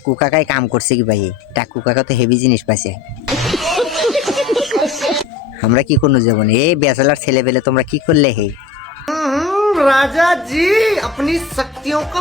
টাকু কাকাই কাম করছে কি ভাই? টাকু কাকা তো হেভি জিনিস পাইছে। আমরা কি করবো যাবো না? এই ব্যাচেলার ছেলে পেলে তোমরা কি করলে? হে राजा जी अपनी शक्तियों का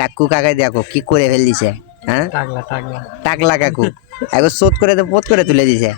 টাকু কাকাই দেখো কি করে ফেল দিছে। হ্যাঁ টাকলা টাকলা টাকলা কাকু একবার শোধ করে পোত করে তুলে দিছে।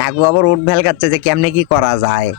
কাকু আবার উঠ ভেল কাচ্ছে যে কেমনে কি করা যায়।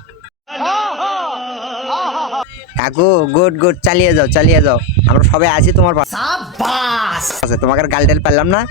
কাকু গুড গুড, চালিয়ে যাও চালিয়ে যাও, আমরা সবাই আছি তোমার পাশে। তোমাকে গালটেল পারলাম না,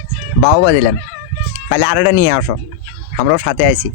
বাবা দিলাম, তাহলে আর একটা নিয়ে আসো, আমরাও সাথে আছি।